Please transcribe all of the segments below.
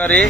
গাড়ি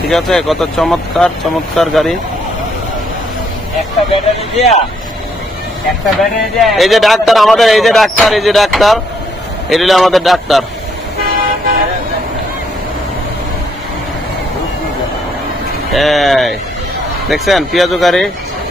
ঠিক আছে, কত চমৎকার চমৎকার গাড়ি। একটা ব্যাটারি দিয়া এই যে ডাক্তার আমাদের, এই যে ডাক্তার, এই যে ডাক্তার, এটা হলো আমাদের ডাক্তার। এই দেখছেন পেঁয়াজু গাড়ি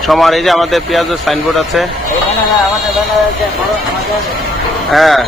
সমার, এই যে আমাদের পেঁয়াজু সাইনবোর্ড আছে। হ্যাঁ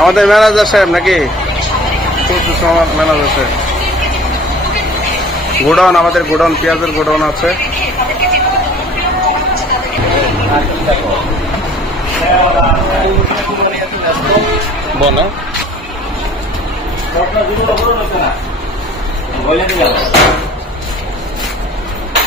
আমাদের ম্যানেজার সাহেব নাকি ম্যানেজার সাহেব। গোডাউন, আমাদের গোডাউন, পেঁয়াজের গোডাউন আছে। বলো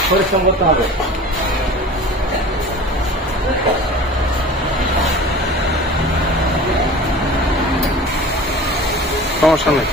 পরিশ্রম করতে হবে। সমস্যা নেই।